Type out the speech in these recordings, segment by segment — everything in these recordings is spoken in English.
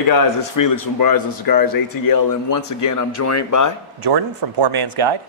Hey guys, it's Felix from Bars and Cigars ATL, and once again I'm joined by Jordan from Poor Man's Guide.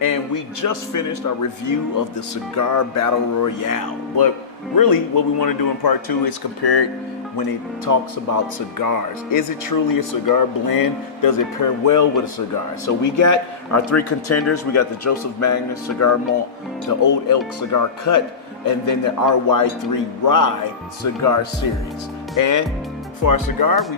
And we just finished our review of the Cigar Battle Royale. But really what we want to do in part two is compare it when it talks about cigars. Is it truly a cigar blend? Does it pair well with a cigar? So we got our three contenders. We got the Joseph Magnus Cigar Malt, the Old Elk Cigar Cut, and then the RY3 Cigar Series. And for our cigar, we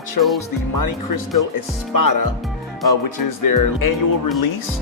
chose the Monte Cristo Espada, which is their annual release.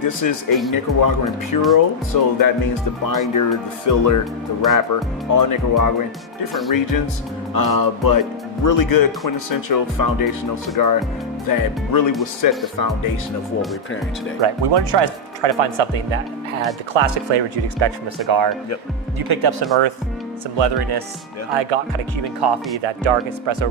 This is a Nicaraguan puro, so that means the binder, the filler, the wrapper, all Nicaraguan, different regions, but really good quintessential foundational cigar that really will set the foundation of what we're pairing today. Right, we want to try to find something that had the classic flavors you'd expect from a cigar. Yep. You picked up some earth, some leatheriness. Yep. I got kind of Cuban coffee, that dark espresso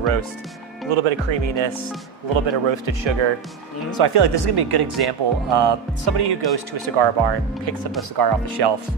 roast, a little bit of creaminess, a little bit of roasted sugar. Mm-hmm. So I feel like this is gonna be a good example of somebody who goes to a cigar bar and picks up a cigar off the shelf,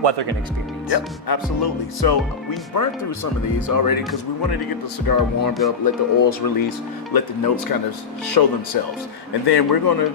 what they're gonna experience. Yep, absolutely. So we've burnt through some of these already because we wanted to get the cigar warmed up, let the oils release, let the notes kind of show themselves. And then we're gonna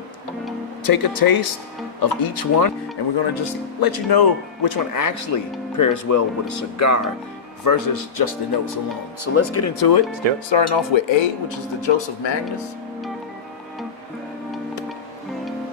take a taste of each one and we're gonna just let you know which one actually pairs well with a cigar versus just the notes alone. So let's get into it. Let's do it. Starting off with A, which is the Joseph Magnus.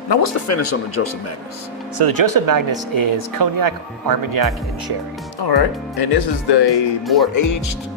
Now what's the finish on the Joseph Magnus? So the Joseph Magnus is cognac, Armagnac, and sherry. All right, and this is the more aged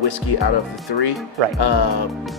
whiskey out of the three. Right.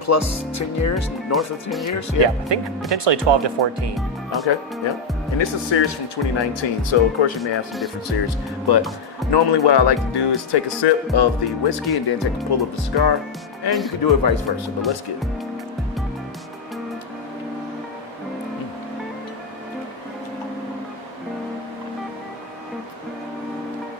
Plus 10 years, north of 10 years? Yeah, I think potentially 12 to 14. Okay, yeah. And this is a series from 2019, so of course you may have some different series, but normally what I like to do is take a sip of the whiskey and then take a pull of the cigar, and you can do it vice versa, but let's get it.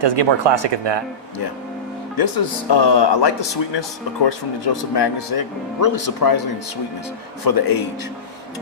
Doesn't get more classic than that. Yeah. This is, I like the sweetness, of course, from the Joseph Magnus. Really surprising sweetness for the age.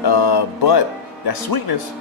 But that sweetness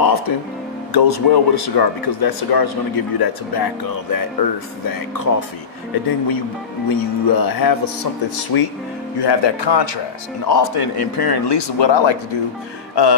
often goes well with a cigar because that cigar is going to give you that tobacco, that earth, that coffee. And then when you have something sweet, you have that contrast. And often in pairing, at least what I like to do,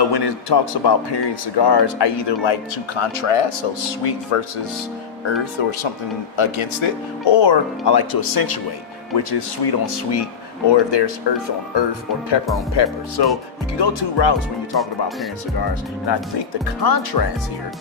when it talks about pairing cigars, I either like to contrast, so sweet versus earth or something against it, or I like to accentuate, which is sweet on sweet, or if there's earth on earth or pepper on pepper. So you can go two routes when you're talking about pairing cigars, and I think the contrast here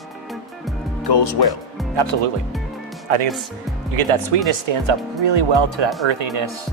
goes well. Absolutely. I think you get that sweetness stands up really well to that earthiness.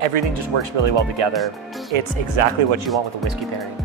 Everything just works really well together. It's exactly what you want with a whiskey pairing.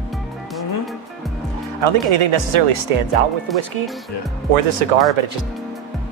Mm-hmm. I don't think anything necessarily stands out with the whiskey or the cigar, but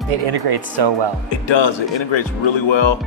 it integrates so well. It does. It integrates really well.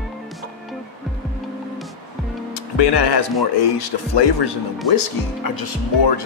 Being that it has more age, the flavors in the whiskey are just more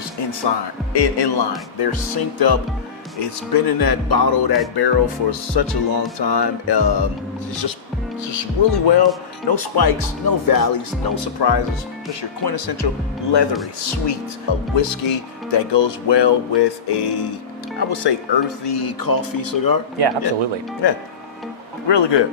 in line. They're synced up. It's been in that bottle, that barrel for such a long time. It's just really well. No spikes, no valleys, no surprises. Just your quintessential leathery, sweet whiskey that goes well with a, I would say, earthy coffee cigar. Yeah, absolutely. Yeah, really good.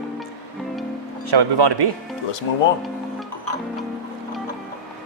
Shall we move on to B? Let's move on.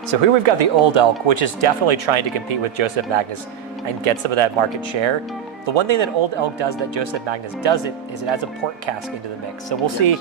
So here we've got the Old Elk, which is definitely trying to compete with Joseph Magnus and get some of that market share. The one thing that Old Elk does that Joseph Magnus doesn't is it adds a port cask into the mix. So we'll see,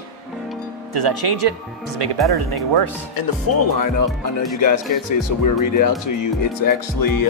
does that change it? Does it make it better? Does it make it worse? And the full lineup, I know you guys can't see it, so we'll read it out to you. It's actually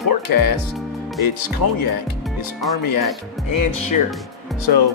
port cask, it's cognac, it's Armagnac, and sherry. So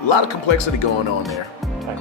a lot of complexity going on there. Right.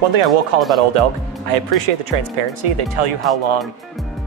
One thing I will call about Old Elk, I appreciate the transparency. They tell you how long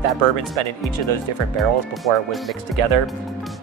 that bourbon spent in each of those different barrels before it was mixed together.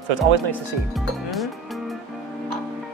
So it's always nice to see. Mm-hmm.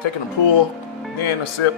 Taking a pull, then a sip.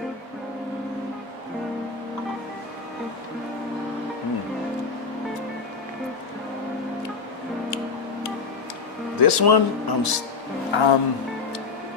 This one,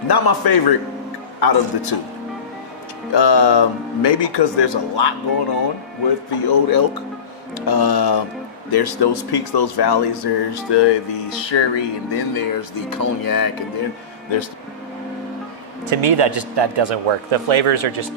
not my favorite out of the two. Maybe because there's a lot going on with the Old Elk. There's those peaks, those valleys. There's the sherry, and then there's the cognac, and then there's. To me, that doesn't work. The flavors are just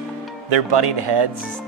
They're butting heads.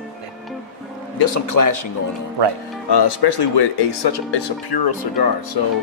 There's some clashing going on. Right. Especially with it's a puro cigar. So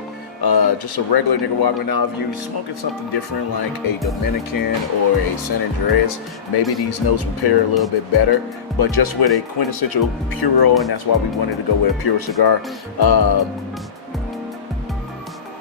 just a regular Nicaraguan. Now, if you're smoking something different like a Dominican or a San Andreas, maybe these notes will pair a little bit better. But just with a quintessential puro, and that's why we wanted to go with a pure cigar,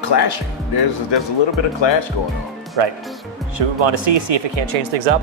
clashing. There's a little bit of clash going on. Right. Should we move on to see if it can't change things up?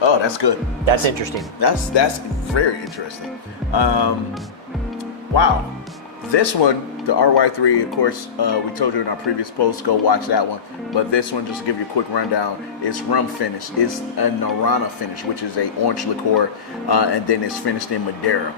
Oh, that's good. That's interesting. That's very interesting. Wow. This one, the RY3, of course, we told you in our previous post, go watch that one. But this one, just to give you a quick rundown, is rum finish. It's a Narana finish, which is a orange liqueur, and then it's finished in Madeira.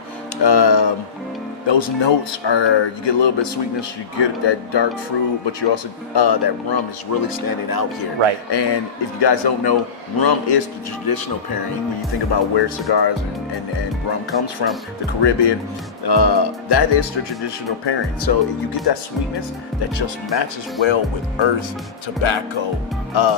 Those notes are, you get a little bit of sweetness, you get that dark fruit, but you also, that rum is really standing out here. Right. And if you guys don't know, rum is the traditional pairing. When you think about where cigars and rum comes from, the Caribbean, that is the traditional pairing. So you get that sweetness that just matches well with earth, tobacco,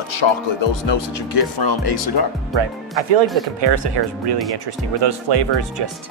chocolate, those notes that you get from a cigar. Right. I feel like the comparison here is really interesting, where those flavors just,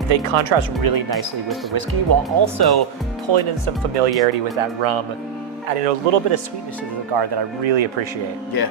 they contrast really nicely with the whiskey while also pulling in some familiarity with that rum, adding a little bit of sweetness to the cigar that I really appreciate. Yeah,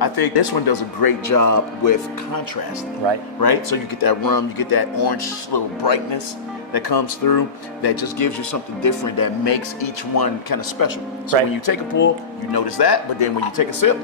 I think this one does a great job with contrasting. Right? So you get that rum, you get that orange little brightness that comes through that just gives you something different that makes each one kind of special. So when you take a pull, you notice that, but then when you take a sip,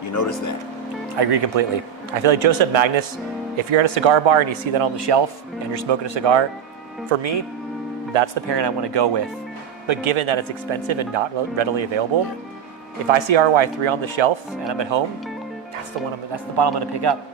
you notice that. I agree completely. I feel like Joseph Magnus, if you're at a cigar bar and you see that on the shelf and you're smoking a cigar, for me, that's the pairing I want to go with. But given that it's expensive and not readily available, if I see RY3 on the shelf and I'm at home, that's the bottle I'm going to pick up.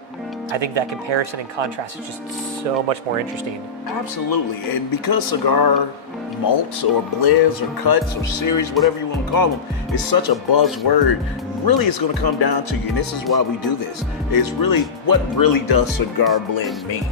I think that comparison and contrast is just so much more interesting. Absolutely, and because cigar malts or blends or cuts or series, whatever you want to call them, is such a buzzword, really it's going to come down to you, and this is why we do this, is really, what really does cigar blend mean?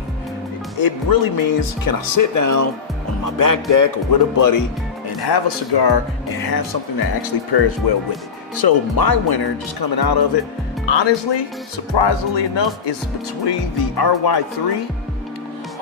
It really means, can I sit down on my back deck or with a buddy and have a cigar and have something that actually pairs well with it? So my winner, just coming out of it, honestly, surprisingly enough, is between the RY3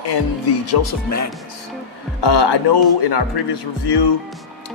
and the Joseph Magnus. I know in our previous review,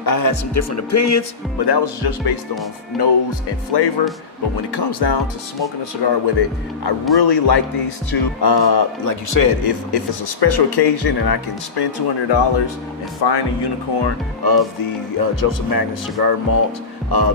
I had some different opinions, but that was just based on nose and flavor. But when it comes down to smoking a cigar with it, I really like these two. Like you said, if it's a special occasion and I can spend $200 and find a unicorn of the Joseph Magnus Cigar Malt,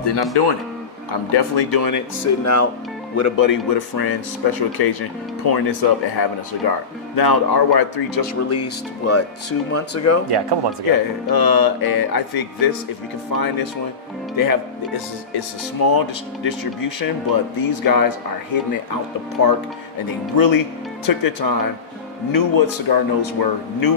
then I'm doing it. I'm definitely doing it, sitting out with a buddy, with a friend, special occasion, pouring this up and having a cigar. Now, the RY3 just released, what, 2 months ago? Yeah, a couple months ago. Yeah, and I think this, if you can find this one, they have, it's a small distribution, but these guys are hitting it out the park, and they really took their time, knew what cigar notes were, knew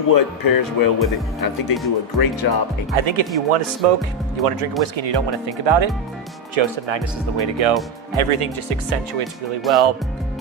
what pairs well with it, and I think they do a great job. I think if you want to smoke, you want to drink a whiskey and you don't want to think about it, Joseph Magnus is the way to go. Everything just accentuates really well.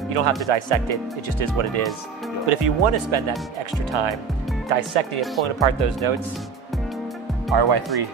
You don't have to dissect it, it just is what it is. But if you want to spend that extra time dissecting it, pulling apart those notes, RY3.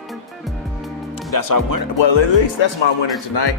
That's our winner. Well, at least that's my winner tonight.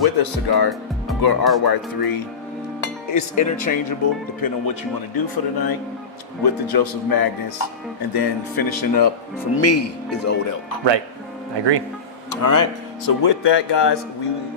With a cigar, I'm going RY3. It's interchangeable depending on what you want to do for the night with the Joseph Magnus, and then finishing up for me is Old Elk. Right, I agree. All right, so with that, guys,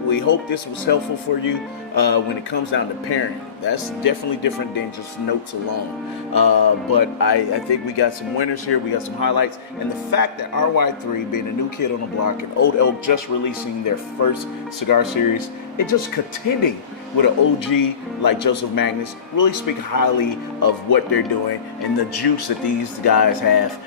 we hope this was helpful for you when it comes down to pairing. That's definitely different than just notes alone. But I think we got some winners here, we got some highlights, and the fact that RY3 being a new kid on the block and Old Elk just releasing their first cigar series, it just contending with an OG like Joseph Magnus really speak highly of what they're doing and the juice that these guys have.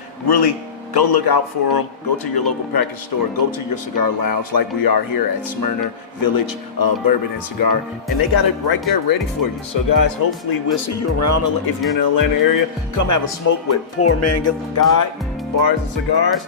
Really go look out for them. Go to your local package store. Go to your cigar lounge like we are here at Smyrna Village Bourbon and Cigar. And they got it right there ready for you. So guys, hopefully we'll see you around. If you're in the Atlanta area, come have a smoke with Poor Man Guy. bars and cigars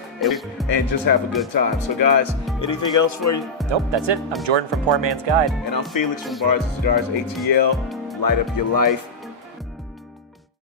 and just have a good time. So guys, anything else for you? Nope, that's it. I'm Jordan from Poor Man's Guide. And I'm Felix from Bars and Cigars ATL. Light up your life.